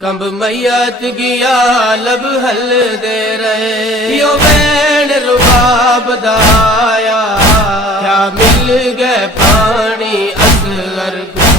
कंब मैयत गया लब हल दे रहे यो बैन रुबाब दाया क्या मिल गए पानी असगर को।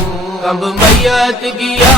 कंब मैयत गया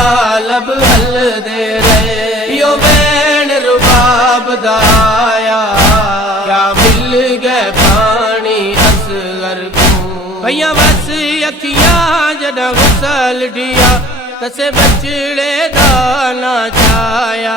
लब हल दे रहे यो बैन रुबाब दाया क्या मिल गए पानी असगर को। भैया बस अखियां जड़ा गुसल दिया तसे बचड़े दाना छाया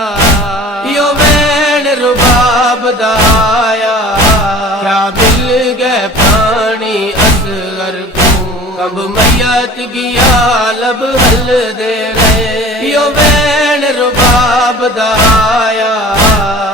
यो बैन रुबाब दाया क्या मिल गए पानी असगर को। कंब मैयत गया लब हल दे रहे यो बैन रुबाब दाया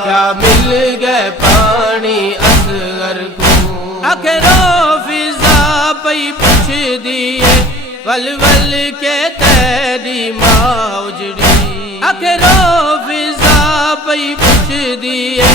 क्या मिल गए पानी असगर को। आखिरो फिजा पई पुछ दिए वल वल के तेरी मौजड़ी आखिरो फिजा पई पुछ दिए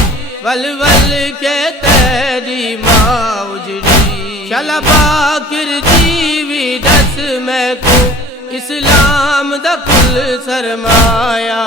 वल वल के तेरी मौजड़ी। चला बाकिर जीवी दस मैं को इस्लाम दा कुल सरमाया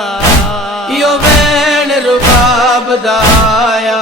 यो बैन रुबाब दाया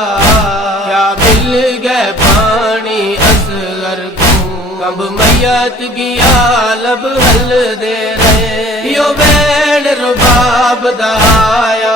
क्या मिल गए पानी असगर को। कंब मैयत गया लब हल दे रहे यो बैन रुबाब दाया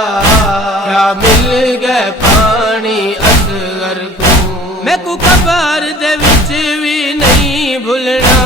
क्या मिल गए पानी असगर को। मैं को कबर दे विच भी नहीं भूलना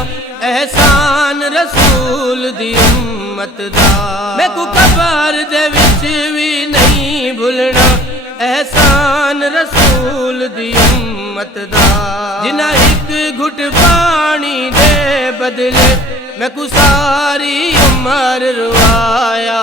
एहसान रसूल दी उम्मत दा। मैं को कबर दे विच भी नहीं भूलना एहसान रसूल दी उम्मत दा। जिना एक घुट पानी दे बदले मैं को सारी उम्र रुआया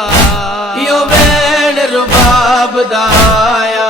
यो बैन रुबाब दाया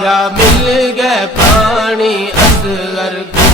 क्या मिल गए पानी असगर को।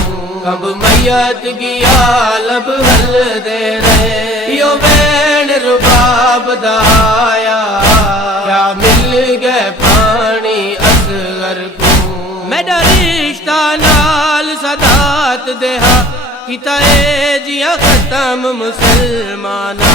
कंब मैयत गया लब हल दे रहे यो बैन रुबाब दाया क्या मिल गए पानी असगर को। मेरा रिश्ता नाल सदात देहा किता जिया खत्म मुसलमाना।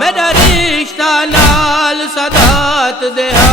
मेरा रिश्ता नाल सदात देहा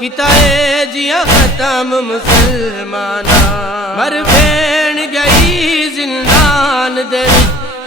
किता जिया खत्म मुसलमाना। मर भेण गई जिंदान दे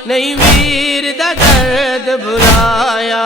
नहीं वीर दा दर्द भुलाया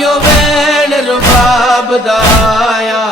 यो बैन रुबाब दाया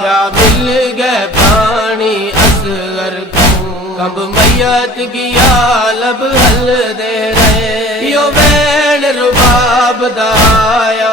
क्या मिल गए पानी असगर को। कंब मैयत गया लब हल दे रहे यो बैन रुबाब दाया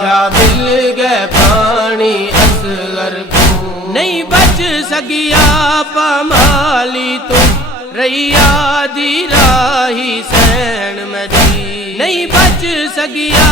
क्या मिल गए पानी असगर को। नहीं बच सकिया पामाली तुम रैया दी राही सैन मरी। नहीं बच सकिया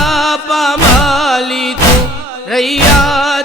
पामाली तुम रैया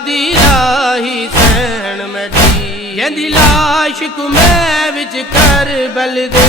दी राही सैन मरी। यदि लाश को मैं विच कर बल दे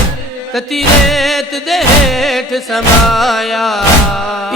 तती रेत दे हेठ समाया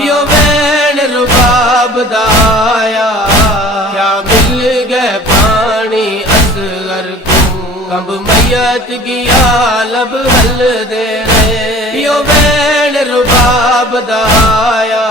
यो बैन रुबाब दाया क्या मिल गए पानी असगर को। कंब मैयत गया लब हल दे रहे यो बैन रुबाब दाया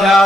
क्या